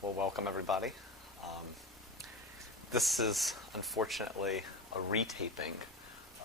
Well, welcome everybody. Um, this is unfortunately a retaping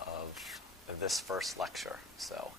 of this first lecture. So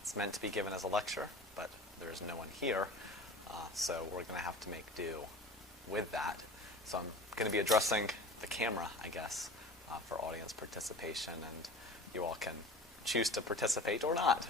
it's meant to be given as a lecture, but there's no one here. So we're going to have to make do with that. So I'm going to be addressing the camera, I guess, for audience participation, and you all can choose to participate or not.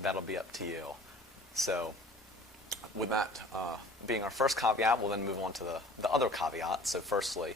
That'll be up to you. So with that being our first caveat, we'll then move on to the other caveat. So firstly,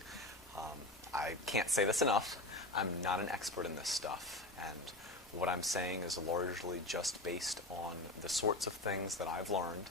I can't say this enough, I'm not an expert in this stuff, and what I'm saying is largely just based on the sorts of things that I've learned,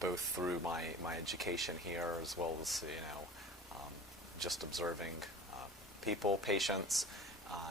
both through my education here as well as, just observing people, patients,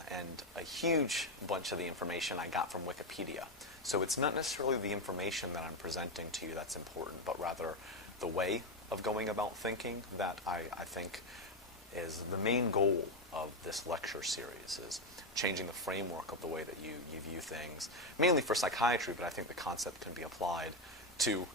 and a huge bunch of the information I got from Wikipedia. So it's not necessarily the information that I'm presenting to you that's important, but rather the way of going about thinking that I think is the main goal of this lecture series, is changing the framework of the way that you view things, mainly for psychiatry, but I think the concept can be applied to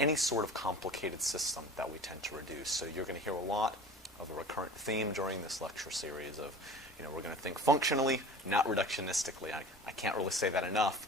any sort of complicated system that we tend to reduce. So you're going to hear a lot of a recurrent theme during this lecture series of, we're going to think functionally, not reductionistically. I can't really say that enough,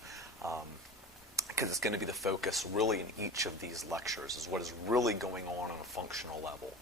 because it's going to be the focus really in each of these lectures, is what is really going on a functional level.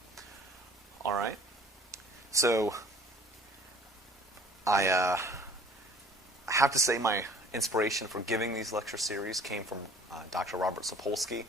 All right? So I have to say my inspiration for giving these lecture series came from Dr. Robert Sapolsky.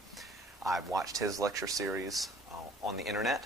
I've watched his lecture series on the internet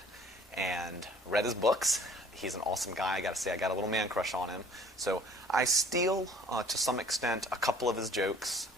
and read his books. He's an awesome guy. I got to say, I got a little man crush on him. So I steal, to some extent, a couple of his jokes,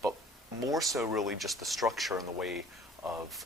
but more so really just the structure and the way of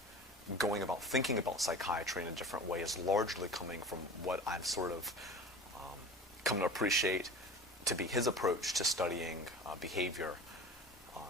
going about thinking about psychiatry in a different way is largely coming from what I've sort of come to appreciate to be his approach to studying behavior.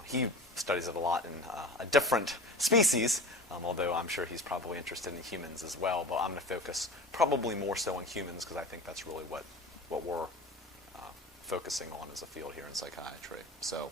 He studies it a lot in a different species, although I'm sure he's probably interested in humans as well. But I'm going to focus probably more so on humans because I think that's really what we're focusing on as a field here in psychiatry. So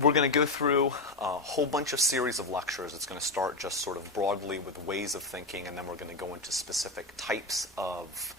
we're going to go through a whole bunch of series of lectures. It's going to start just sort of broadly with ways of thinking, and then we're going to go into specific types of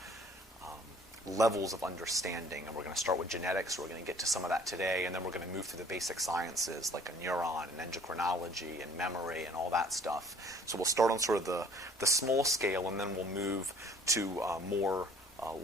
levels of understanding. And we're going to start with genetics. We're going to get to some of that today, and then we're going to move through the basic sciences like a neuron and endocrinology and memory and all that stuff. So we'll start on sort of the small scale, and then we'll move to more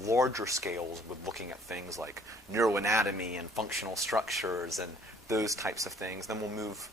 larger scales with looking at things like neuroanatomy and functional structures and those types of things. Then we'll move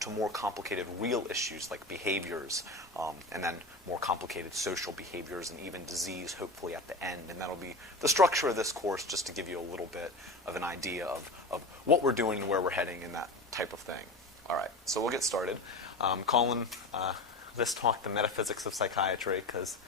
to more complicated real issues like behaviors, and then more complicated social behaviors and even disease, hopefully at the end. And that'll be the structure of this course, just to give you a little bit of an idea of what we're doing and where we're heading in that type of thing. All right, so we'll get started. Calling this talk the Metaphysics of Psychiatry because,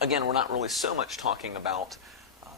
again, we're not really so much talking about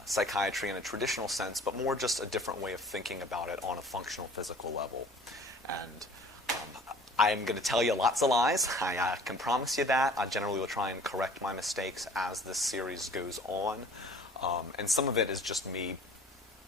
psychiatry in a traditional sense, but more just a different way of thinking about it on a functional physical level. And I'm going to tell you lots of lies. I can promise you that. I generally will try and correct my mistakes as this series goes on. And some of it is just me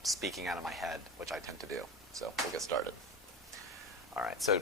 speaking out of my head, which I tend to do. So we'll get started. All right, so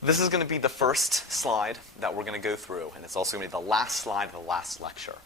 this is going to be the first slide that we're going to go through, and it's also going to be the last slide of the last lecture.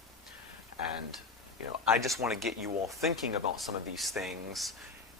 And I just want to get you all thinking about some of these things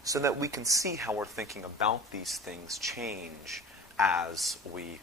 so that we can see how we're thinking about these things change as we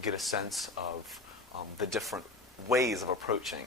get a sense of the different ways of approaching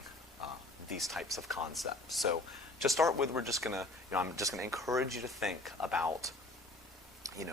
these types of concepts. So to start with, we're just going to, I'm just going to encourage you to think about,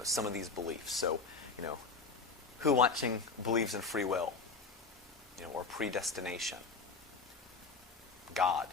some of these beliefs. So, who watching believes in free will, or predestination, God,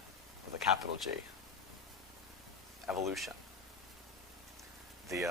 with a capital G, evolution, the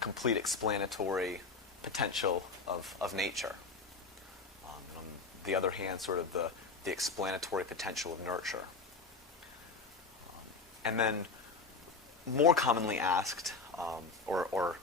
complete explanatory potential of nature. On the other hand, sort of the explanatory potential of nurture. And then more commonly asked, or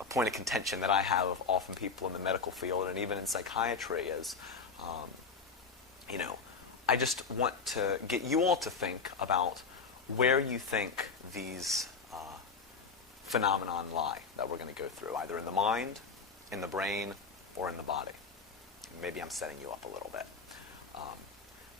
a point of contention that I have of often people in the medical field and even in psychiatry is, I just want to get you all to think about where you think these phenomenon lie that we're going to go through, either in the mind, in the brain, or in the body. Maybe I'm setting you up a little bit.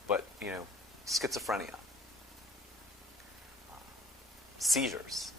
But, schizophrenia, seizures,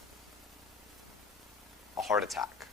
a heart attack,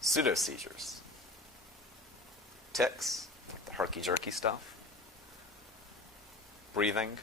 pseudo-seizures, tics, like the herky-jerky stuff, breathing,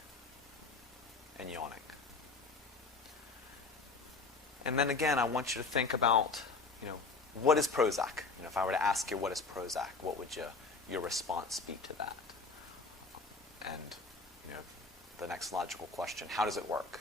and yawning. And then again, I want you to think about, what is Prozac? If I were to ask you what is Prozac, what would your response be to that? And, the next logical question, how does it work?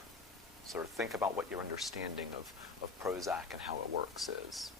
Sort of think about what your understanding of Prozac and how it works is.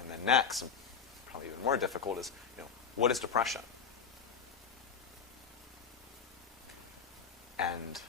And then next, and probably even more difficult, is, what is depression? And,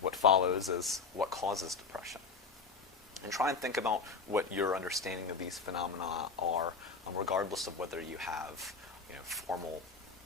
what follows is what causes depression. And try and think about what your understanding of these phenomena are, regardless of whether you have, formal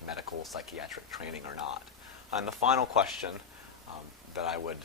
medical psychiatric training or not. And the final question that I would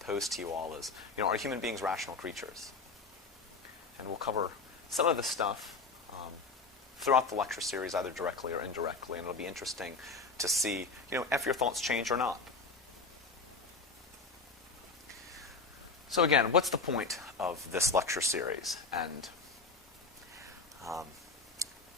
pose to you all is, are human beings rational creatures? And we'll cover some of this stuff throughout the lecture series, either directly or indirectly, and it'll be interesting to see, if your thoughts change or not. So again, what's the point of this lecture series? And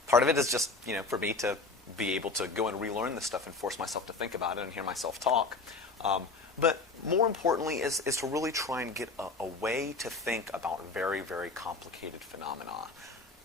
part of it is just, for me to be able to go and relearn this stuff and force myself to think about it and hear myself talk. But more importantly is to really try and get a way to think about very, very complicated phenomena.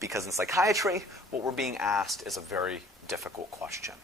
Because in psychiatry, what we're being asked is a very difficult question.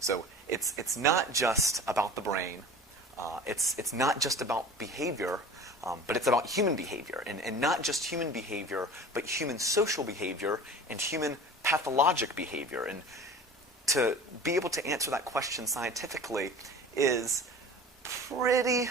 So it's not just about the brain. It's not just about behavior, but it's about human behavior. And not just human behavior, but human social behavior and human pathologic behavior. And to be able to answer that question scientifically is pretty,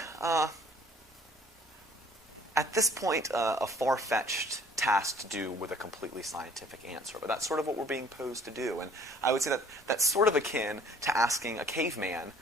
at this point, a far-fetched task to do with a completely scientific answer. But that's sort of what we're being posed to do. And I would say that that's sort of akin to asking a caveman,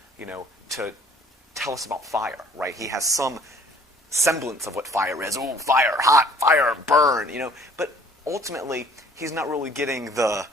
to tell us about fire, right? He has some semblance of what fire is. Oh, fire, hot, fire, burn, But ultimately, he's not really getting the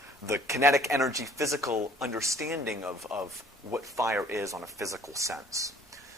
kinetic energy, physical understanding of what fire is on a physical sense.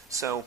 So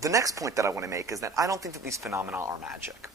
the next point that I want to make is that I don't think that these phenomena are magic.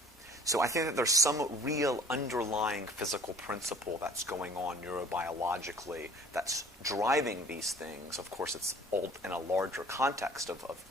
So I think that there's some real underlying physical principle that's going on neurobiologically that's driving these things. Of course, it's all in a larger context of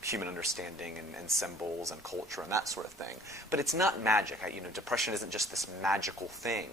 human understanding and symbols and culture and that sort of thing. But it's not magic. Depression isn't just this magical thing.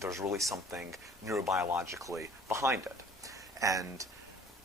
There's really something neurobiologically behind it. And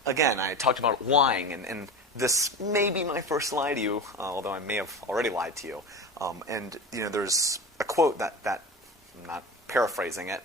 again, I talked about lying, and this may be my first lie to you, although I may have already lied to you. There's a quote that I'm not paraphrasing it,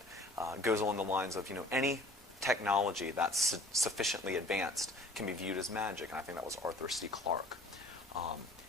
goes along the lines of, any technology that's sufficiently advanced can be viewed as magic. And I think that was Arthur C. Clarke.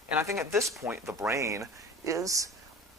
And I think at this point, the brain is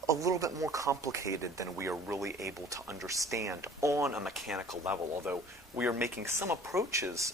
a little bit more complicated than we are really able to understand on a mechanical level, although we are making some approaches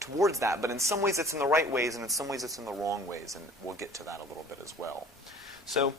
towards that, but in some ways it's in the right ways, and in some ways it's in the wrong ways, and we'll get to that a little bit as well. So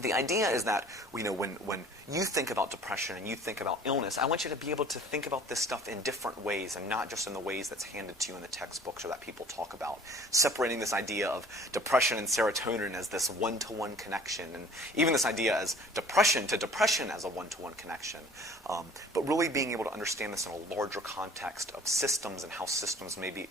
the idea is that, when you think about depression and you think about illness, I want you to be able to think about this stuff in different ways and not just in the ways that's handed to you in the textbooks or that people talk about. Separating this idea of depression and serotonin as this one-to-one connection, and even this idea as depression to depression as a one-to-one connection. But really being able to understand this in a larger context of systems and how systems maybe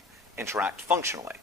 interact functionally.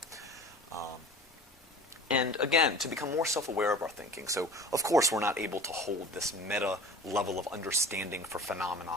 And again, to become more self-aware of our thinking. So, of course, we're not able to hold this meta level of understanding for phenomena,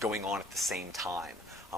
going on at the same time.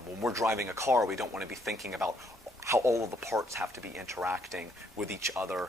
When we're driving a car, we don't want to be thinking about how all of the parts have to be interacting with each other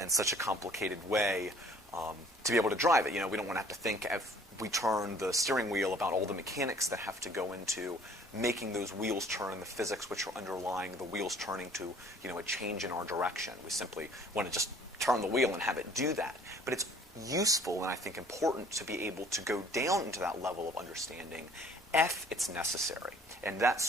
in such a complicated way to be able to drive it. We don't want to have to think if we turn the steering wheel about all the mechanics that have to go into making those wheels turn and the physics which are underlying the wheels turning to, a change in our direction. We simply want to just turn the wheel and have it do that. But it's useful and I think important to be able to go down into that level of understanding if it's necessary. And that's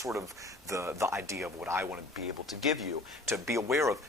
sort of the idea of what I want to be able to give you, to be aware of,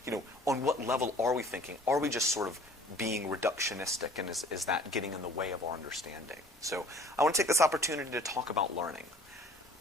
on what level are we thinking? Are we just sort of being reductionistic, and is that getting in the way of our understanding? So I want to take this opportunity to talk about learning.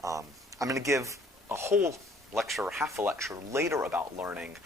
I'm going to give a whole lecture, or half a lecture later about learning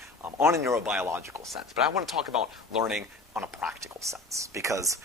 on a neurobiological sense. But I want to talk about learning on a practical sense, because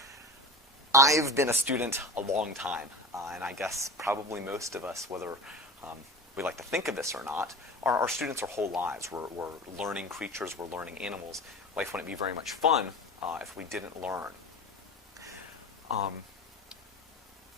I've been a student a long time, and I guess probably most of us, whether we like to think of this or not, our students our whole lives. We're learning creatures, we're learning animals. Life wouldn't be very much fun if we didn't learn.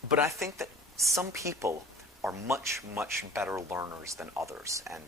But I think that some people are much, much better learners than others. And,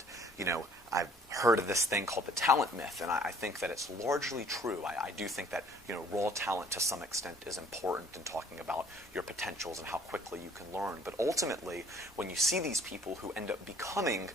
I've heard of this thing called the talent myth, and I think that it's largely true. I do think that, raw talent to some extent is important in talking about your potentials and how quickly you can learn. But ultimately, when you see these people who end up becoming,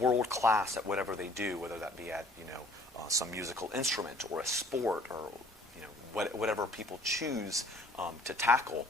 world class at whatever they do, whether that be at, some musical instrument or a sport or, whatever people choose to tackle,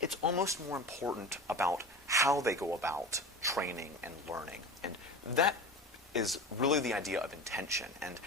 it's almost more important about how they go about training and learning. And that is really the idea of intention. And,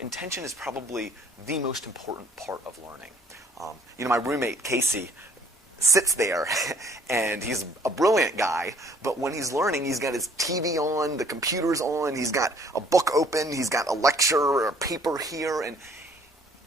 intention is probably the most important part of learning. My roommate, Casey, sits there, and he's a brilliant guy, but when he's learning, he's got his TV on, the computer's on, he's got a book open, he's got a lecture or a paper here, and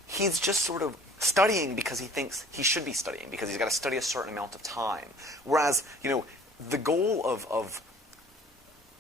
he's just sort of studying because he thinks he should be studying, because he's got to study a certain amount of time. Whereas, the goal of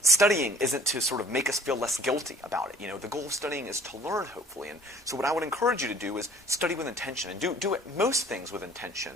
studying isn't to sort of make us feel less guilty about it. The goal of studying is to learn, hopefully. And so what I would encourage you to do is study with intention, and do it, most things with intention,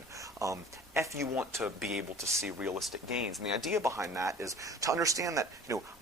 if you want to be able to see realistic gains. And the idea behind that is to understand that,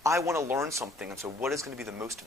I want to learn something, and so what is going to be the most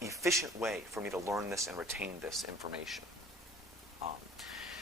efficient way for me to learn this and retain this information?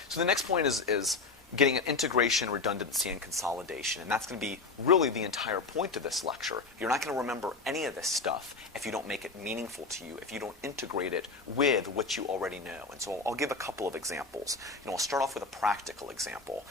So the next point is getting an integration, redundancy, and consolidation. And that's going to be really the entire point of this lecture. You're not going to remember any of this stuff if you don't make it meaningful to you, if you don't integrate it with what you already know. And so I'll give a couple of examples. I'll start off with a practical example.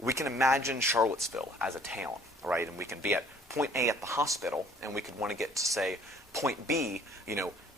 We can imagine Charlottesville as a town, right? And we can be at point A at the hospital, and we could want to get to, say, point B,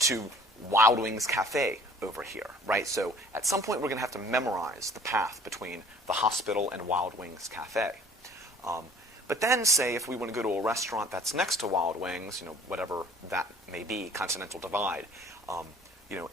to Wild Wings Cafe over here, right? So at some point we're going to have to memorize the path between the hospital and Wild Wings Cafe. But then, say, if we want to go to a restaurant that's next to Wild Wings, whatever that may be, Continental Divide,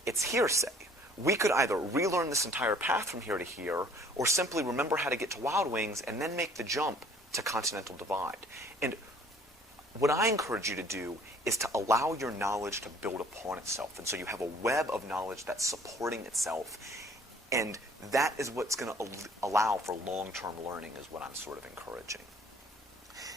it's hearsay. We could either relearn this entire path from here to here, or simply remember how to get to Wild Wings and then make the jump to Continental Divide. And what I encourage you to do is to allow your knowledge to build upon itself. And so you have a web of knowledge that's supporting itself. And that is what's going to allow for long-term learning, is what I'm sort of encouraging.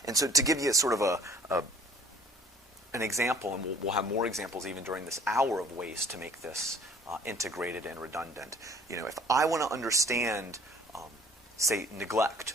And so to give you sort of an example, and we'll have more examples even during this hour of ways to make this integrated and redundant. If I want to understand, say, neglect,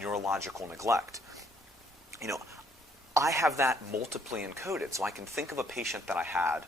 neurological neglect, I have that multiply encoded. So I can think of a patient that I had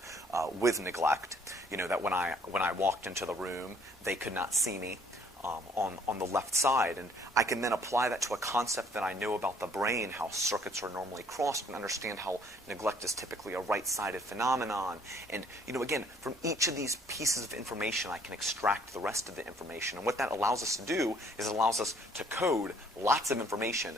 with neglect, that when I walked into the room, they could not see me on the left side. And I can then apply that to a concept that I know about the brain, how circuits are normally crossed, and understand how neglect is typically a right-sided phenomenon. And, again, from each of these pieces of information, I can extract the rest of the information. And what that allows us to do is it allows us to code lots of information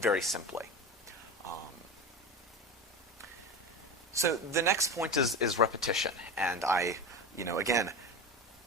very simply. So the next point is repetition, and I, again,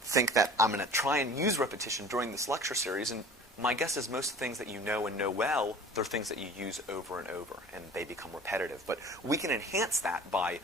think that I'm going to try and use repetition during this lecture series, and my guess is most things that you know and know well, they're things that you use over and over, and they become repetitive. But we can enhance that by,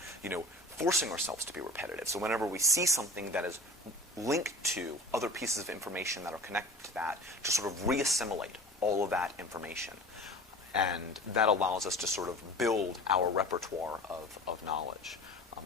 forcing ourselves to be repetitive. So whenever we see something that is linked to other pieces of information that are connected to that, to sort of re-assimilate all of that information. And that allows us to sort of build our repertoire of knowledge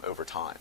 over time.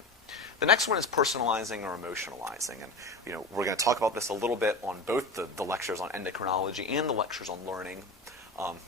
The next one is personalizing or emotionalizing. And we're going to talk about this a little bit on both the lectures on endocrinology and the lectures on learning.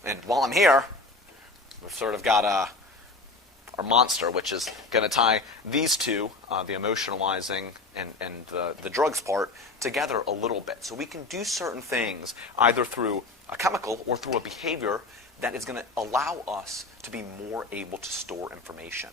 And while I'm here, we've sort of got our monster, which is going to tie these two, the emotionalizing and the drugs part, together a little bit. So we can do certain things either through a chemical or through a behavior that is going to allow us to be more able to store information.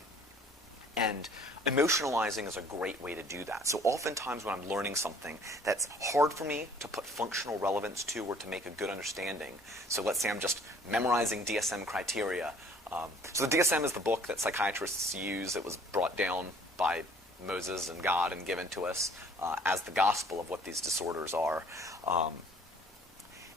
And emotionalizing is a great way to do that. So oftentimes when I'm learning something that's hard for me to put functional relevance to or to make a good understanding, so let's say I'm just memorizing DSM criteria. So the DSM is the book that psychiatrists use. It was brought down by Moses and God and given to us as the gospel of what these disorders are.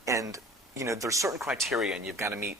And, there's certain criteria, and you've got to meet,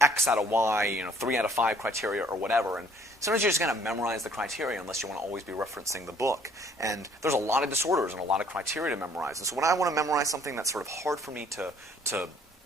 X out of Y, 3 out of 5 criteria or whatever. And sometimes you're just going to memorize the criteria unless you want to always be referencing the book. And there's a lot of disorders and a lot of criteria to memorize. And so when I want to memorize something that's sort of hard for me to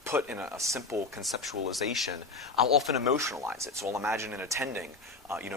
put in a simple conceptualization, I'll often emotionalize it. So I'll imagine an attending,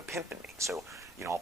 pimping me. So, I'll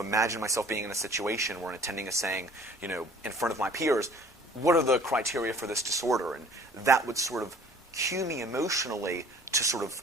imagine myself being in a situation where an attending is saying, in front of my peers, what are the criteria for this disorder? And that would sort of cue me emotionally to sort of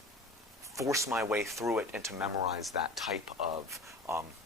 force my way through it and to memorize that type of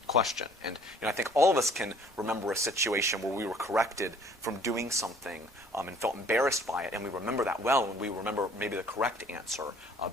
question. And I think all of us can remember a situation where we were corrected from doing something and felt embarrassed by it, and we remember that well, and we remember maybe the correct answer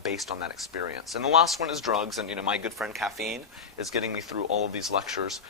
based on that experience. And the last one is drugs, and my good friend caffeine is getting me through all of these lectures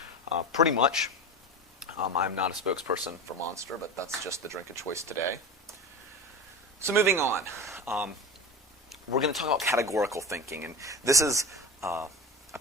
pretty much. I'm not a spokesperson for Monster, but that's just the drink of choice today. So moving on. We're going to talk about categorical thinking, and this is a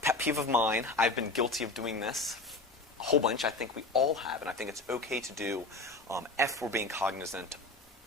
pet peeve of mine. I've been guilty of doing this a whole bunch. I think we all have, and I think it's okay to do if we're being cognizant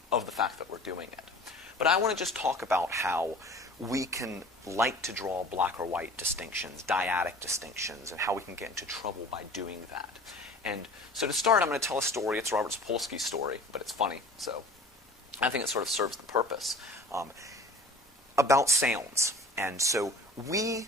of the fact that we're doing it. But I want to just talk about how we can like to draw black or white distinctions, dyadic distinctions, and how we can get into trouble by doing that. And so to start, I'm going to tell a story. It's Robert Sapolsky's story, but it's funny, so I think it sort of serves the purpose. About sounds. And so we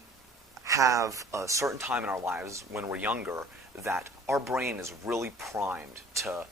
have a certain time in our lives when we're younger that our brain is really primed to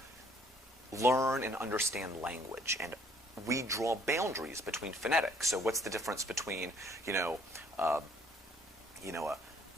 learn and understand language. And we draw boundaries between phonetics. So what's the difference between, a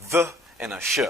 the and a sh,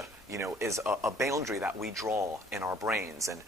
is a boundary that we draw in our brains. And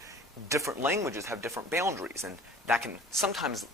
different languages have different boundaries. And that can sometimes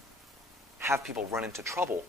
have people run into trouble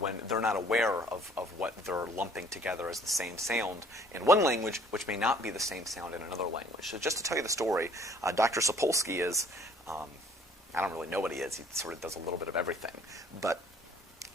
when they're not aware of what they're lumping together as the same sound in one language, which may not be the same sound in another language. So just to tell you the story, Dr. Sapolsky is, I don't really know what he is. He sort of does a little bit of everything. But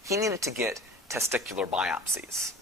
he needed to get testicular biopsies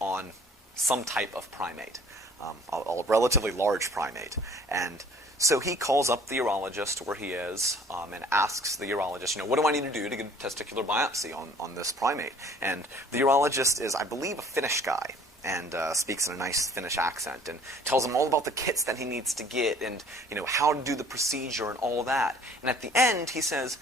on some type of primate, a relatively large primate. And so he calls up the urologist where he is and asks the urologist, what do I need to do to get a testicular biopsy on this primate? And the urologist is, I believe, a Finnish guy and speaks in a nice Finnish accent and tells him all about the kits that he needs to get and how to do the procedure and all that. And at the end, he says,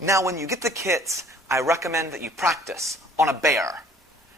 now when you get the kits, I recommend that you practice on a bear.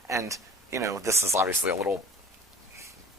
And, this is obviously a little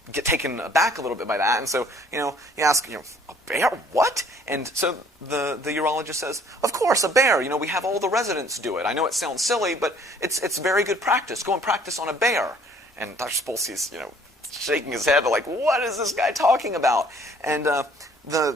get taken aback a little bit by that, and so you ask, a bear, what? And so the urologist says, of course, a bear. We have all the residents do it. I know it sounds silly, but it's very good practice. Go and practice on a bear. And Dr. Spolsky's shaking his head like, what is this guy talking about? And the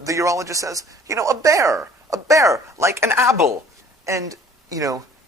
urologist says, a bear, like an apple. And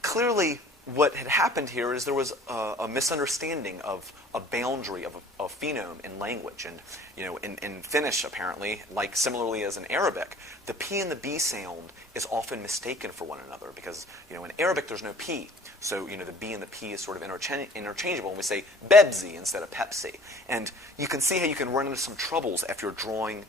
clearly what had happened here is there was a misunderstanding of a boundary of a phenome in language. And, in Finnish, apparently, like similarly as in Arabic, the P and the B sound is often mistaken for one another because, in Arabic there's no P. So, the B and the P is sort of interchangeable, and we say Bebzi instead of Pepsi. And you can see how you can run into some troubles if you're drawing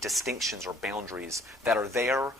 distinctions or boundaries that are there,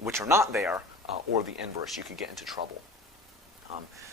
which are not there, or the inverse. You could get into trouble.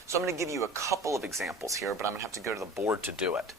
So I'm going to give you a couple of examples here, but I'm going to have to go to the board to do it.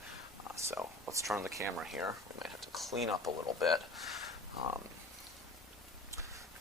So let's turn the camera here. We might have to clean up a little bit.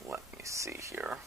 Let me see here.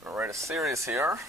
I'm going to write a series here.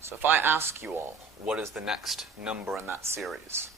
So if I ask you all, what is the next number in that series?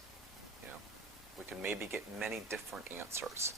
We can maybe get many different answers.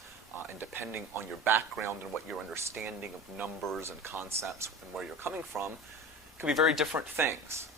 And depending on your background and what your understanding of numbers and concepts and where you're coming from, it could be very different things.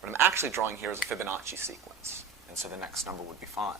What I'm actually drawing here is a Fibonacci sequence. And so the next number would be 5.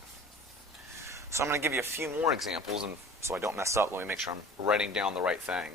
So I'm going to give you a few more examples, and So I don't mess up, let me make sure I'm writing down the right thing.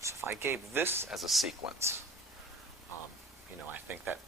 So if I gave this as a sequence, I think that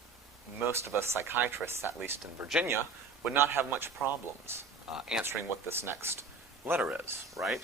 most of us psychiatrists, at least in Virginia, would not have much problems answering what this next letter is, right?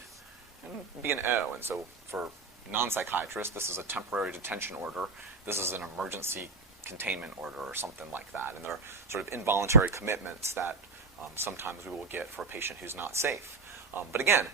And it'd be an O. And so for non-psychiatrists, this is a temporary detention order. This is an emergency containment order or something like that. And they're sort of involuntary commitments that sometimes we will get for a patient who's not safe. But again,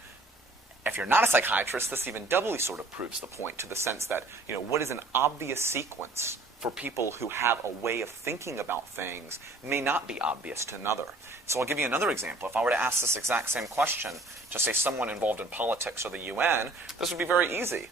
if you're not a psychiatrist, this even doubly sort of proves the point, to the sense that, what is an obvious sequence for people who have a way of thinking about things may not be obvious to another. So I'll give you another example. If I were to ask this exact same question to, say, someone involved in politics or the UN, this would be very easy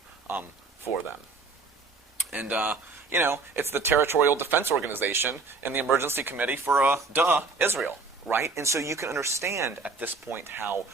for them. And, it's the Territorial Defense Organization and the Emergency Committee for, Israel, right? And so you can understand at this point how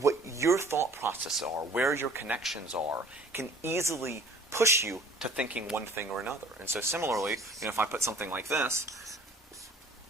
what your thought processes are, where your connections are, can easily push you to thinking one thing or another. And so similarly, if I put something like this,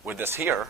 with this here,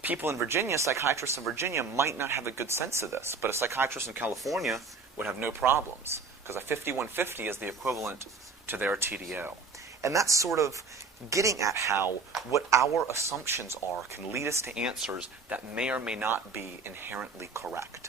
people in Virginia, psychiatrists in Virginia, might not have a good sense of this, but a psychiatrist in California would have no problems, because a 5150 is the equivalent to their TDO. And that's sort of getting at how what our assumptions are can lead us to answers that may or may not be inherently correct.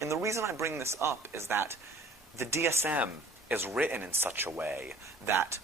And the reason I bring this up is that the DSM is written in such a way that,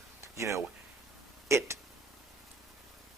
it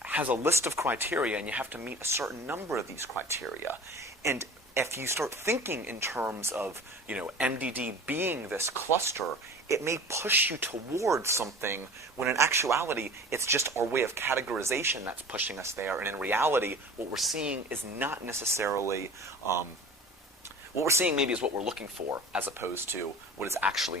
has a list of criteria, and you have to meet a certain number of these criteria. And if you start thinking in terms of, MDD being this cluster, it may push you towards something when in actuality it's just our way of categorization that's pushing us there. And in reality, what we're seeing is not necessarily... what we're seeing maybe is what we're looking for, as opposed to what is actually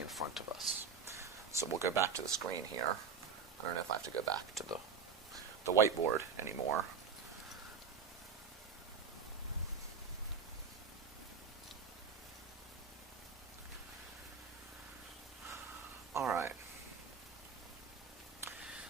in front of us. So we'll go back to the screen here. I don't know if I have to go back to the whiteboard anymore. All right.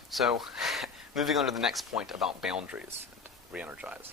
So moving on to the next point about boundaries and re-energize.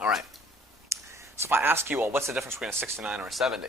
All right. So if I ask you all, what's the difference between a 69 or a 70?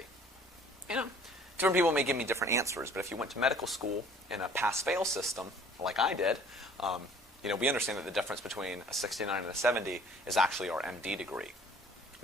Different people may give me different answers, but if you went to medical school in a pass-fail system, like I did, we understand that the difference between a 69 and a 70 is actually our MD degree.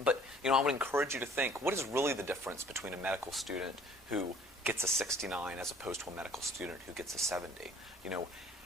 But, I would encourage you to think, what is really the difference between a medical student who gets a 69 as opposed to a medical student who gets a 70?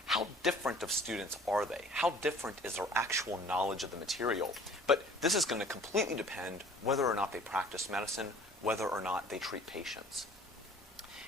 How different of students are they? How different is their actual knowledge of the material? But this is going to completely depend whether or not they practice medicine, whether or not they treat patients.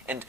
And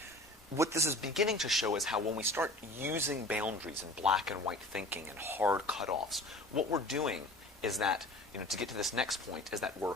what this is beginning to show is how when we start using boundaries and black and white thinking and hard cutoffs, what we're doing is that, to get to this next point, is that we're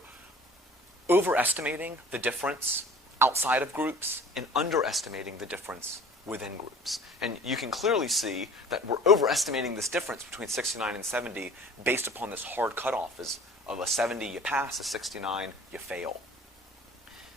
overestimating the difference outside of groups and underestimating the difference within groups. And you can clearly see that we're overestimating this difference between 69 and 70 based upon this hard cutoff of a 70 you pass, a 69 you fail.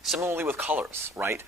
Similarly with colors, right?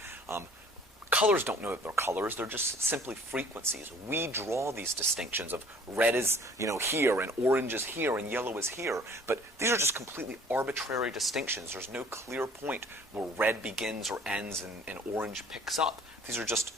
Colors don't know that they're colors, they're just simply frequencies. We draw these distinctions of red is, here, and orange is here, and yellow is here. But these are just completely arbitrary distinctions. There's no clear point where red begins or ends and orange picks up. These are just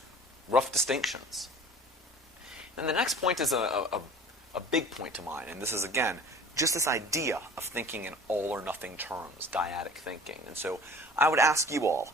rough distinctions. And the next point is a big point to mine, and this is, again, just this idea of thinking in all or nothing terms, dyadic thinking. And so I would ask you all,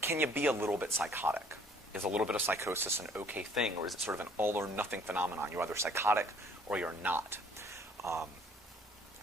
can you be a little bit psychotic? Is a little bit of psychosis an okay thing, or is it sort of an all or nothing phenomenon? You're either psychotic or you're not.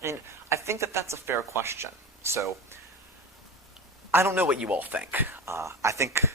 And I think that that's a fair question. So I don't know what you all think. I think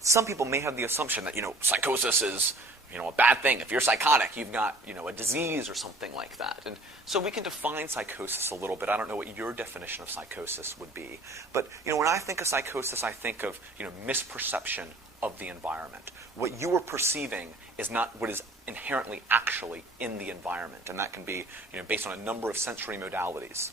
some people may have the assumption that, psychosis is, a bad thing. If you're psychotic, you've got, a disease or something like that. And so we can define psychosis a little bit. I don't know what your definition of psychosis would be. But, when I think of psychosis, I think of, misperception of the environment. What you are perceiving is not what is inherently actually in the environment. And that can be, based on a number of sensory modalities.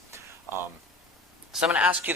So I'm going to ask you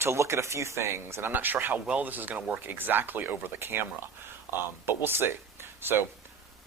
to look at a few things. And I'm not sure how well this is going to work exactly over the camera. But we'll see. So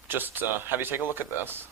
just have you take a look at this.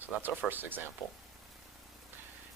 So that's our first example.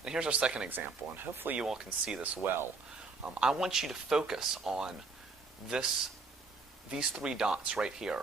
And here's our second example, and hopefully you all can see this well. I want you to focus on these three dots right here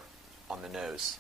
on the nose.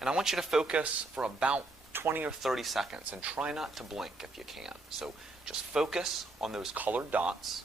And I want you to focus for about 20 or 30 seconds and try not to blink if you can. So just focus on those colored dots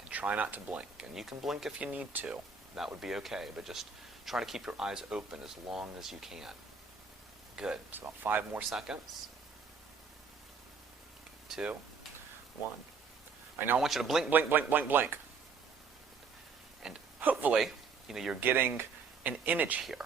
and try not to blink. And you can blink if you need to. That would be okay, but just try to keep your eyes open as long as you can. Good. It's about 5 more seconds. 2, 1. All right, now I want you to blink, blink, blink, blink, blink. And hopefully, you're getting an image here.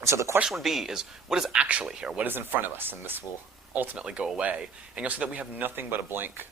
And so the question would be what is actually here? What is in front of us? And this will ultimately go away. And you'll see that we have nothing but a blank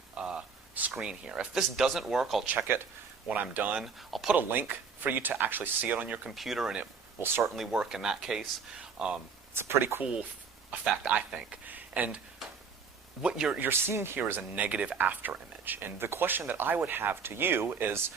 screen here. If this doesn't work, I'll check it when I'm done. I'll put a link for you to actually see it on your computer, and it will certainly work in that case. It's a pretty cool effect, I think. And what you're seeing here is a negative after image. And the question that I would have to you is,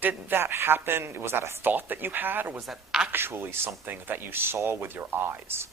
did that happen? Was that a thought that you had, or was that actually something that you saw with your eyes?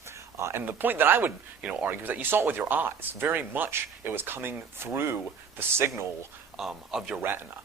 And the point that I would, argue is that you saw it with your eyes. Very much it was coming through the signal of your retina.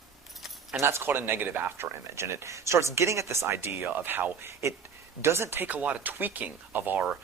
And that's called a negative after image. And it starts getting at this idea of how it doesn't take a lot of tweaking of our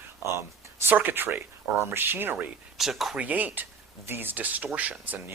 circuitry or our machinery to create these distortions and,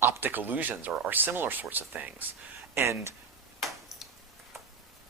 optic illusions or similar sorts of things. And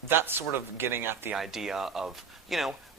that's sort of getting at the idea of,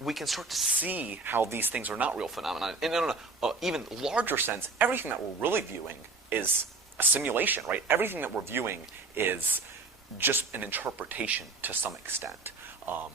we can start to see how these things are not real phenomena. And in an even larger sense, everything that we're really viewing is a simulation, right? Everything that we're viewing is just an interpretation to some extent. I'm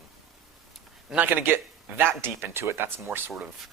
not going to get that deep into it. That's more sort of,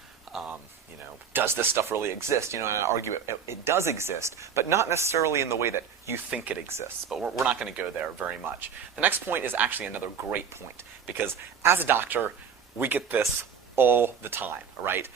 does this stuff really exist? And I argue it does exist, but not necessarily in the way that you think it exists. But we're not going to go there very much. The next point is actually another great point, because as a doctor, we get this all the time, right?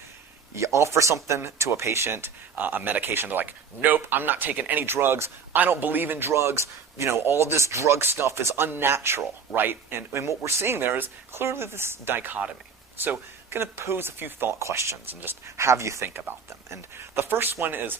You offer something to a patient, a medication, they're like, nope, I'm not taking any drugs, I don't believe in drugs, all this drug stuff is unnatural, right? And what we're seeing there is clearly this dichotomy. So I'm going to pose a few thought questions and just have you think about them. And the first one is,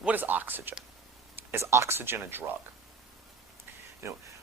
what is oxygen? Is oxygen a drug?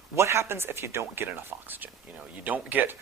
What happens if you don't get enough oxygen? You don't get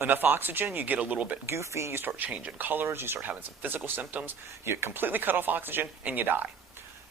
enough oxygen, you get a little bit goofy, you start changing colors, you start having some physical symptoms, you completely cut off oxygen, and you die.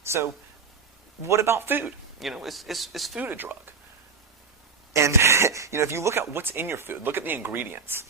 So what about food? Is food a drug? And if you look at what's in your food, look at the ingredients.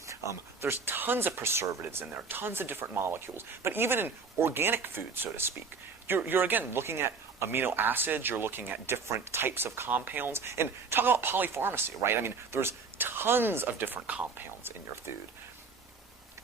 There's tons of preservatives in there, tons of different molecules. But even in organic food, so to speak, you're again looking at amino acids, you're looking at different types of compounds. And talk about polypharmacy, right? I mean, there's tons of different compounds in your food.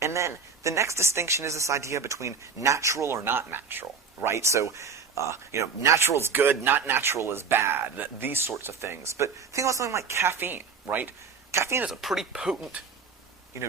And then the next distinction is this idea between natural or not natural, right? So, natural is good, not natural is bad, these sorts of things. But think about something like caffeine, right? Caffeine is a pretty potent,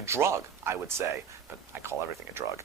drug, I would say. But I call everything a drug.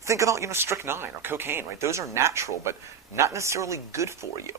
Think about, strychnine or cocaine, right? Those are natural, but not necessarily good for you.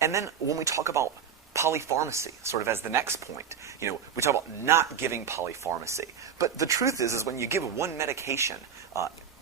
And then when we talk about polypharmacy, sort of as the next point, we talk about not giving polypharmacy. But the truth is when you give one medication,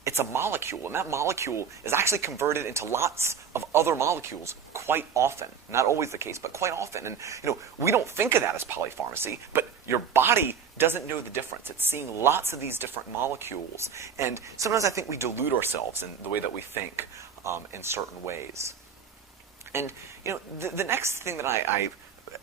it's a molecule, and that molecule is actually converted into lots of other molecules quite often. Not always the case, but quite often. And, we don't think of that as polypharmacy, but your body doesn't know the difference. It's seeing lots of these different molecules. And sometimes I think we delude ourselves in the way that we think in certain ways. And, the next thing that I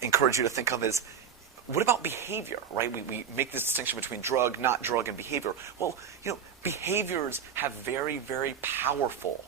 encourage you to think of is, what about behavior, right? We make this distinction between drug, not drug, and behavior. Well, behaviors have very, very powerful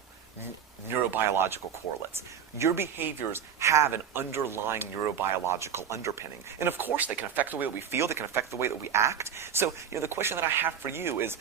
neurobiological correlates. Your behaviors have an underlying neurobiological underpinning. And of course, they can affect the way that we feel, they can affect the way that we act. So, the question that I have for you is,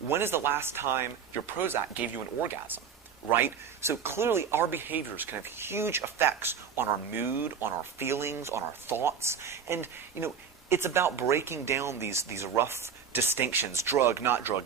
when is the last time your Prozac gave you an orgasm, right? So clearly, our behaviors can have huge effects on our mood, on our feelings, on our thoughts. And, it's about breaking down these rough distinctions, drug, natural,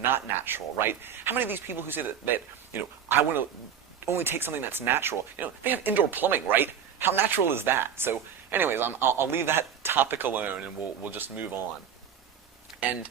not natural, right? How many of these people who say that I want to only take something that's natural, they have indoor plumbing, right? How natural is that? So anyways, I'll leave that topic alone and we'll just move on. And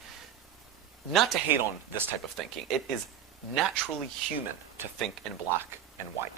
not to hate on this type of thinking, it is naturally human to think in black and white.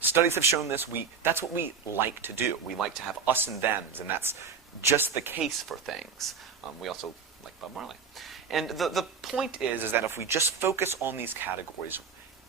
Studies have shown this. That's what we like to do. We like to have us and thems, and that's just the case for things. We also like Bob Marley. And the point is that if we just focus on these categories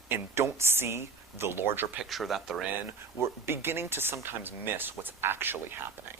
and don't see the larger picture that they're in, we're beginning to sometimes miss what's actually happening.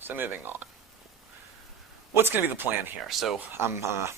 So moving on. What's going to be the plan here? So I'm going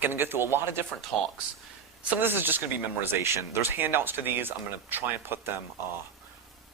to go through a lot of different talks. Some of this is just going to be memorization. There's handouts to these. I'm going to try and put them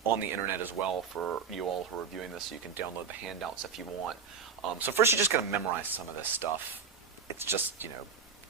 on the internet as well for you all who are viewing this, so you can download the handouts if you want. So first you're just going to memorize some of this stuff. It's just,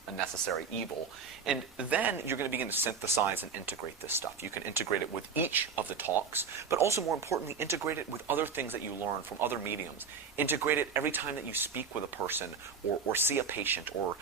a necessary evil. And then you're going to begin to synthesize and integrate this stuff. You can integrate it with each of the talks, but also more importantly, integrate it with other things that you learn from other mediums. Integrate it every time that you speak with a person or see a patient or,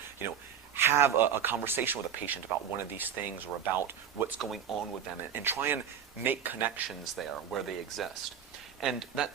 have a conversation with a patient about one of these things or about what's going on with them and try and make connections there where they exist. And that,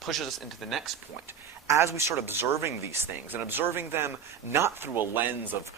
pushes us into the next point. As we start observing these things and observing them not through a lens of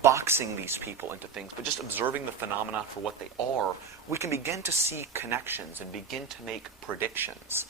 boxing these people into things, but just observing the phenomena for what they are, we can begin to see connections and begin to make predictions.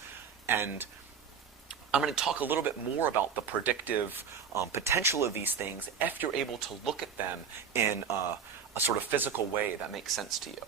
And I'm going to talk a little bit more about the predictive potential of these things if you're able to look at them in a sort of physical way that makes sense to you.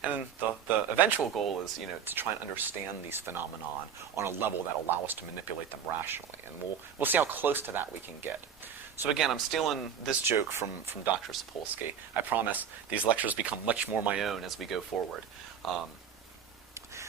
And then the eventual goal is, to try and understand these phenomena on a level that allow us to manipulate them rationally. And we'll see how close to that we can get. So again, I'm stealing this joke from Dr. Sapolsky. I promise these lectures become much more my own as we go forward.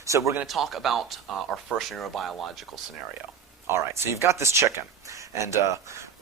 So we're going to talk about our first neurobiological scenario. All right, so you've got this chicken. And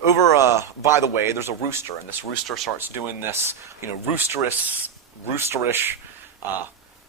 over by the way, there's a rooster. And this rooster starts doing this, roosterish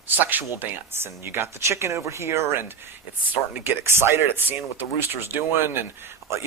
sexual dance, and you got the chicken over here, and it's starting to get excited at seeing what the rooster's doing, and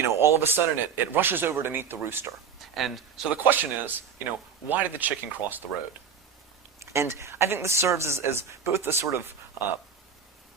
all of a sudden it rushes over to meet the rooster. And so the question is, why did the chicken cross the road? And I think this serves as both a sort of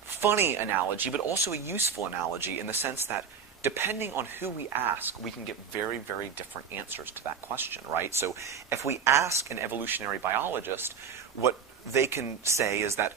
funny analogy, but also a useful analogy in the sense that depending on who we ask, we can get very, very different answers to that question, right? So if we ask an evolutionary biologist, what they can say is that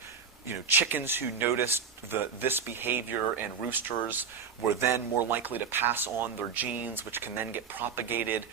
chickens who noticed this behavior and roosters were then more likely to pass on their genes, which can then get propagated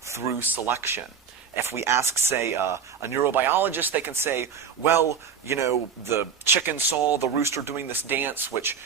through selection. If we ask, say, a neurobiologist, they can say, well, the chicken saw the rooster doing this dance, which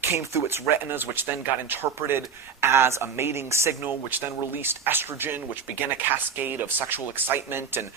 came through its retinas, which then got interpreted as a mating signal, which then released estrogen, which began a cascade of sexual excitement and,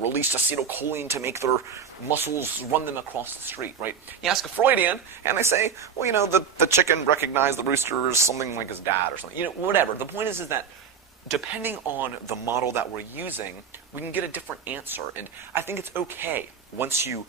released acetylcholine to make their muscles run them across the street, right? You ask a Freudian, and they say, well, the chicken recognized the rooster as something like his dad or something. Whatever. The point is that depending on the model that we're using, we can get a different answer. And I think it's okay once you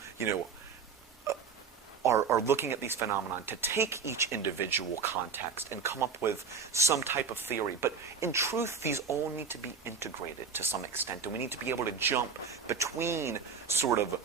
are looking at these phenomena to take each individual context and come up with some type of theory. But in truth, these all need to be integrated to some extent, and we need to be able to jump between sort of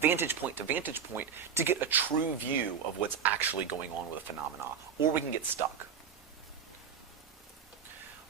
vantage point to vantage point to get a true view of what's actually going on with a phenomena, or we can get stuck.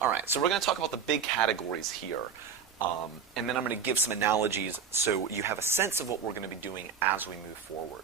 All right, so we're going to talk about the big categories here, and then I'm going to give some analogies so you have a sense of what we're going to be doing as we move forward.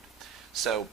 So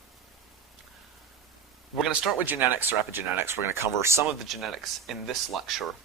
we're going to start with genetics or epigenetics. We're going to cover some of the genetics in this lecture.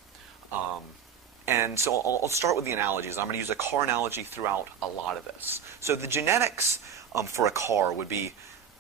And so I'll start with the analogies. I'm going to use a car analogy throughout a lot of this. So the genetics for a car would be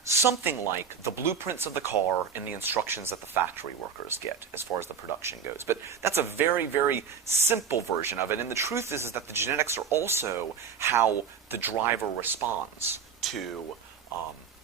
something like the blueprints of the car and the instructions that the factory workers get as far as the production goes. But that's a very, very simple version of it. And the truth is that the genetics are also how the driver responds to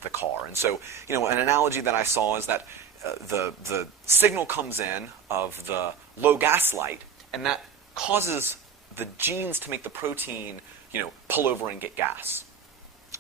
the car. And so, an analogy that I saw is that the signal comes in of the low gas light, and that causes the genes to make the protein, pull over and get gas.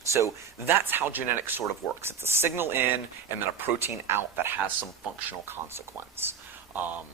So that's how genetics sort of works. It's a signal in and then a protein out that has some functional consequence. Or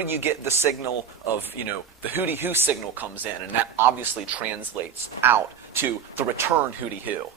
you get the signal of, the hooty-hoo signal comes in, and that obviously translates out to the return hooty-hoo.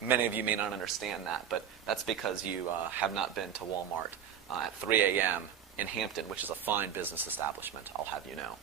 Many of you may not understand that, but that's because you have not been to Walmart at 3 a.m. in Hampton, which is a fine business establishment, I'll have you know.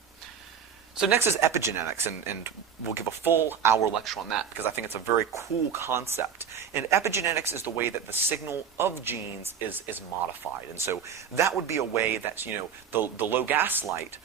So next is epigenetics, and we'll give a full hour lecture on that because I think it's a very cool concept. And epigenetics is the way that the signal of genes is modified. And so that would be a way that, the low gas light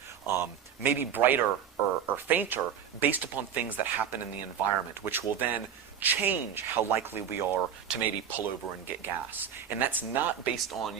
may be brighter or fainter based upon things that happen in the environment, which will then change how likely we are to maybe pull over and get gas. And that's not based on,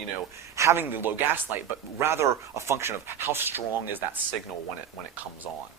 having the low gas light, but rather a function of how strong is that signal when it comes on.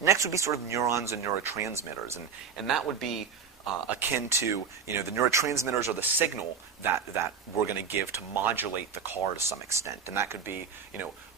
Next would be sort of neurons and neurotransmitters, and that would be akin to, the neurotransmitters are the signal that we're going to give to modulate the car to some extent. And that could be,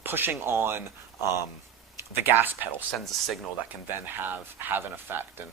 pushing on the gas pedal sends a signal that can then have an effect. And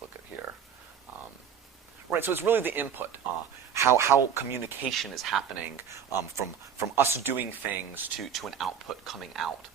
look at here. Right, so it's really the input, how communication is happening from us doing things to an output coming out.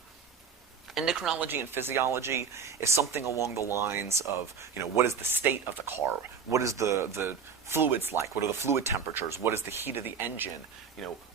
Endocrinology and physiology is something along the lines of, what is the state of the car? What is the fluids like? What are the fluid temperatures? What is the heat of the engine?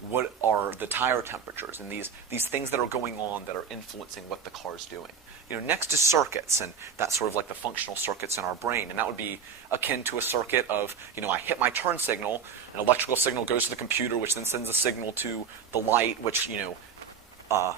What are the tire temperatures? And these things that are going on that are influencing what the car is doing. Next is circuits, and that's sort of like the functional circuits in our brain. And that would be akin to a circuit of, I hit my turn signal, an electrical signal goes to the computer, which then sends a signal to the light, which,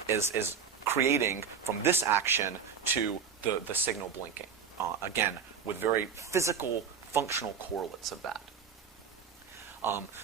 is creating from this action to the signal blinking. Again, with very physical, functional correlates of that.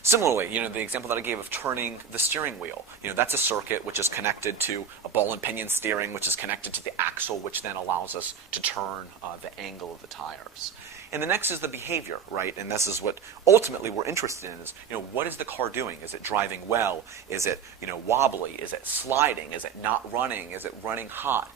Similarly, the example that I gave of turning the steering wheel, that's a circuit which is connected to a ball and pinion steering, which is connected to the axle, which then allows us to turn the angle of the tires. And the next is the behavior, right? And this is what ultimately we're interested in is, what is the car doing? Is it driving well? Is it, wobbly? Is it sliding? Is it not running? Is it running hot?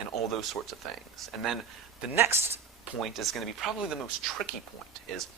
And all those sorts of things. And then the next point is going to be probably the most tricky point is,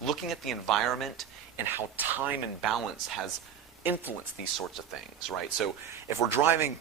looking at the environment and how time and balance has influenced these sorts of things, right? So if we're driving,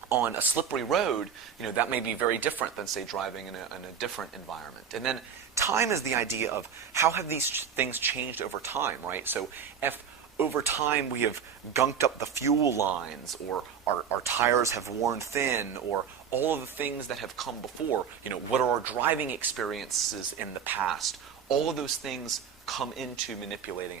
on a slippery road, that may be very different than, say, driving in a different environment. And then time is the idea of how have these things changed over time, right? So if over time we have gunked up the fuel lines, or our tires have worn thin, or all of the things that have come before, what are our driving experiences in the past? All of those things come into manipulating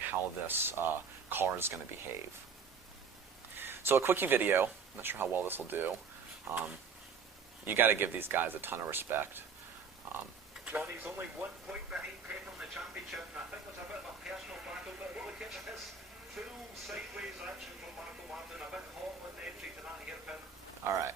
how this car is going to behave. So a quickie video. I'm not sure how well this will do. You got to give these guys a ton of respect. Johnny's only 1 point behind Ken on the championship, and I think there's a bit of a personal battle, but look at this full sideways action from Marco Martin, a bit hot with the entry to that hairpin. All right.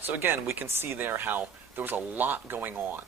So again, we can see there how there was a lot going on.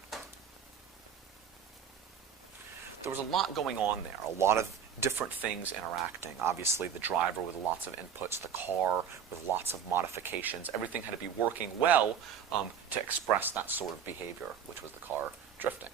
There was a lot going on there, a lot of different things interacting. Obviously, the driver with lots of inputs, the car with lots of modifications. Everything had to be working well to express that sort of behavior, which was the car drifting.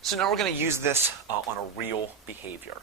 So now we're going to use this on a real behavior.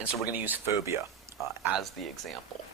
And so we're going to use phobia as the example.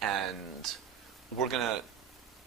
And we're going to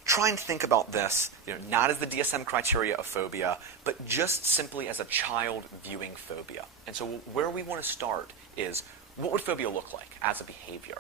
try and think about this, not as the DSM criteria of phobia, but just simply as a child viewing phobia. And so where we want to start is, what would phobia look like as a behavior,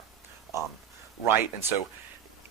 right? And so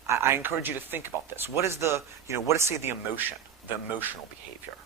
I encourage you to think about this. What is what is, say, the emotion, the emotional behavior?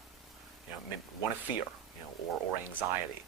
One of fear, or anxiety.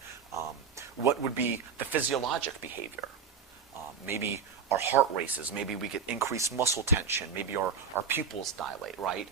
What would be the physiologic behavior? Maybe our heart races, maybe we get increased muscle tension, maybe our pupils dilate, right?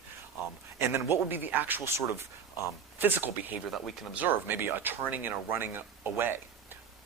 And then what would be the actual sort of physical behavior that we can observe? Maybe a turning and a running away,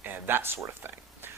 and that sort of thing.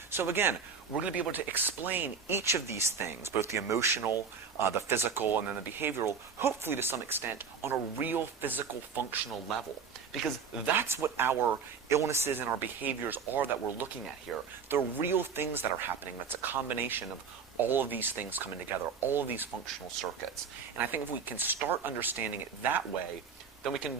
So again, we're going to be able to explain each of these things, both the emotional, the physical, and then the behavioral, hopefully to some extent, on a real physical functional level. Because that's what our illnesses and our behaviors are that we're looking at here. They're real things that are happening. That's a combination of all of these things coming together, all of these functional circuits. And I think if we can start understanding it that way, then we can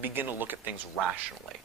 begin to look at things rationally.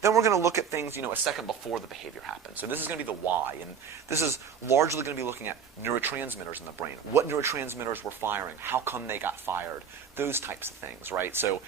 Then we're going to look at things, a second before the behavior happens. So this is going to be the why, and this is largely going to be looking at neurotransmitters in the brain. What neurotransmitters were firing? How come they got fired? Those types of things, right? So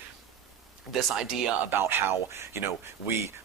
this idea about how,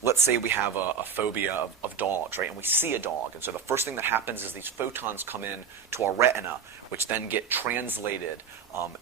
let's say we have a phobia of dogs, right? And we see a dog. And so the first thing that happens is these photons come in to our retina, which then get translated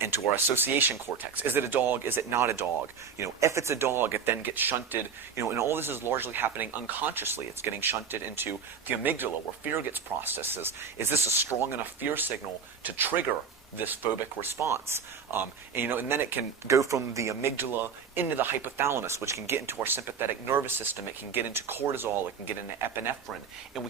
into our association cortex. Is it a dog? Is it not a dog? If it's a dog, it then gets shunted, and all this is largely happening unconsciously. It's getting shunted into the amygdala where fear gets processed. Is this a strong enough fear signal to trigger this phobic response? And then it can go from the amygdala into the hypothalamus, which can get into our sympathetic nervous system. It can get into cortisol. It can get into epinephrine. And we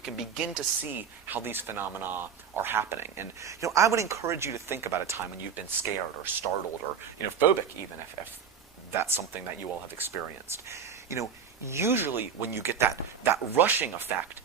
can begin to see how these phenomena are happening. And I would encourage you to think about a time when you've been scared or startled or phobic even, if that's something that you all have experienced. Usually when you get that rushing effect,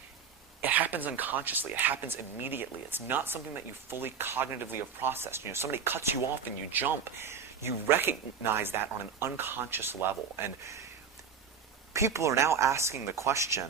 it happens unconsciously. It happens immediately. It's not something that you fully cognitively have processed. Somebody cuts you off and you jump. You recognize that on an unconscious level. And people are now asking the question,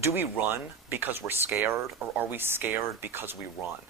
do we run because we're scared, or are we scared because we run?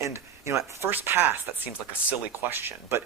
And, at first pass, that seems like a silly question. But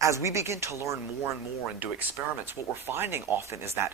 as we begin to learn more and more and do experiments, what we're finding often is that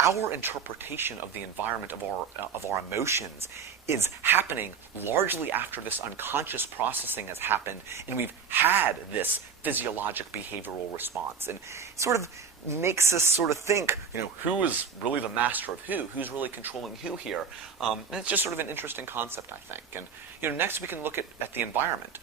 our interpretation of the environment, of our emotions, is happening largely after this unconscious processing has happened, and we've had this physiologic behavioral response. And it sort of makes us sort of think, who is really the master of who? Who's really controlling who here? And it's just sort of an interesting concept, I think. And next we can look at the environment.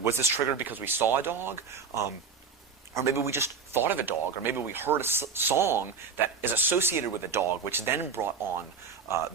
Was this triggered because we saw a dog? Or maybe we just thought of a dog, or maybe we heard a song that is associated with a dog, which then brought on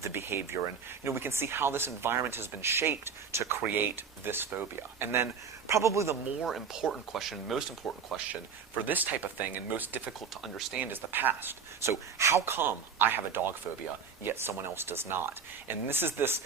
the behavior. And we can see how this environment has been shaped to create this phobia. And then probably the more important question, most important question for this type of thing and most difficult to understand is the past. So how come I have a dog phobia, yet someone else does not? And this is this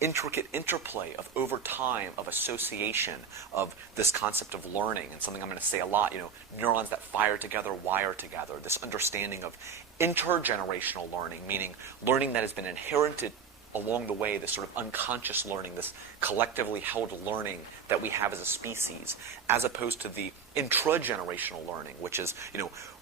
intricate interplay of over time, of association, of this concept of learning, and something I'm going to say a lot, neurons that fire together, wire together, this understanding of intergenerational learning, meaning learning that has been inherited along the way, this sort of unconscious learning, this collectively held learning that we have as a species, as opposed to the intragenerational learning, which is,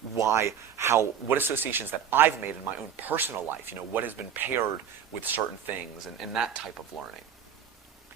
what associations that I've made in my own personal life, what has been paired with certain things, and that type of learning.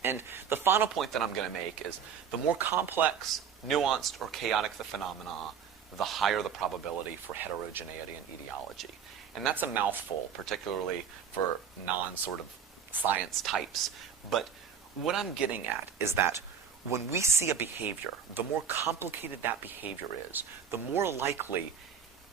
And the final point that I'm going to make is the more complex, nuanced, or chaotic the phenomena, the higher the probability for heterogeneity in etiology. And that's a mouthful, particularly for non-sort of science types. But what I'm getting at is that when we see a behavior, the more complicated that behavior is, the more likely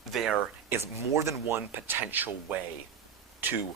there is more than one potential way to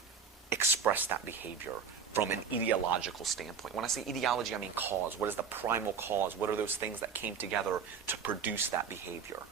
express that behavior from an etiological standpoint. When I say etiology, I mean cause. What is the primal cause? What are those things that came together to produce that behavior?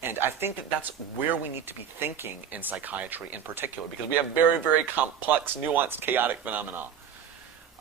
And I think that that's where we need to be thinking in psychiatry in particular, because we have very, very complex, nuanced, chaotic phenomena.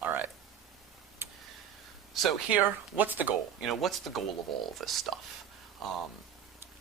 All right. So here, what's the goal? What's the goal of all of this stuff?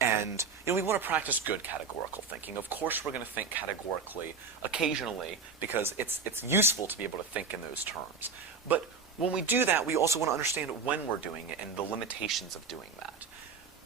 And we want to practice good categorical thinking. Of course, we're going to think categorically occasionally because it's useful to be able to think in those terms. But when we do that, we also want to understand when we're doing it and the limitations of doing that.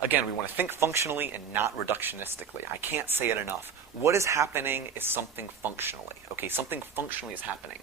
Again, we want to think functionally and not reductionistically. I can't say it enough. What is happening is something functionally. Okay, something functionally is happening.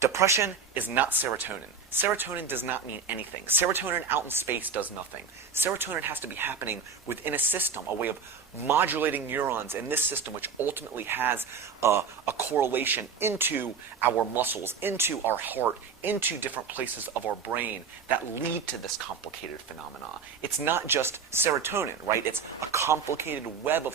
Depression is not serotonin. serotonin does not mean anything. Serotonin out in space does nothing. Serotonin has to be happening within a system, a way of modulating neurons in this system, which ultimately has a correlation into our muscles, into our heart, into different places of our brain that lead to this complicated phenomena. It's not just serotonin, right? It's a complicated web of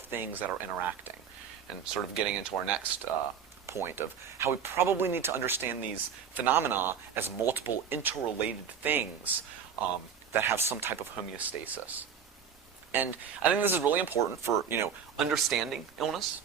things that are interacting. And sort of getting into our next point of how we probably need to understand these phenomena as multiple interrelated things that have some type of homeostasis. And I think this is really important for, understanding illness,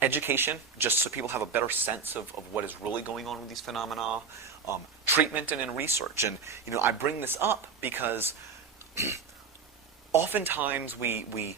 education, just so people have a better sense of what is really going on with these phenomena, treatment and in research. And, I bring this up because oftentimes we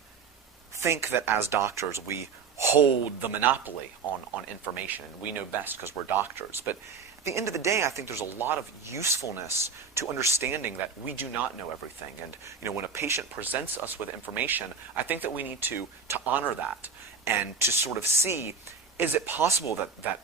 think that as doctors we hold the monopoly on information, and we know best because we're doctors. But at the end of the day, I think there's a lot of usefulness to understanding that we do not know everything. And when a patient presents us with information, I think that we need to honor that and to sort of see, is it possible that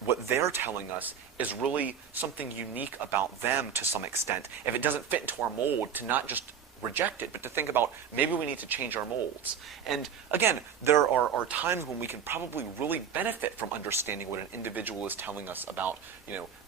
what they're telling us is really something unique about them to some extent? If it doesn't fit into our mold, to not just reject it, but to think about maybe we need to change our molds. And again, there are times when we can probably really benefit from understanding what an individual is telling us about,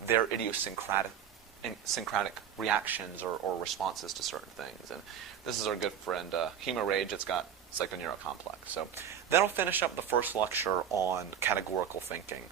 their idiosyncratic reactions or responses to certain things. And this is our good friend Hema Rage. It's got psychoneurocomplex. So that'll finish up the first lecture on categorical thinking.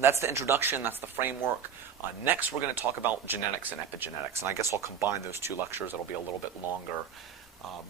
That's the introduction. That's the framework. Next, we're going to talk about genetics and epigenetics. And I guess I'll combine those two lectures. It'll be a little bit longer,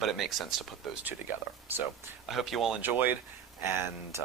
but it makes sense to put those two together. So I hope you all enjoyed, and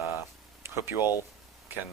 hope you all can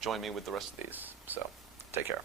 join me with the rest of these. So take care.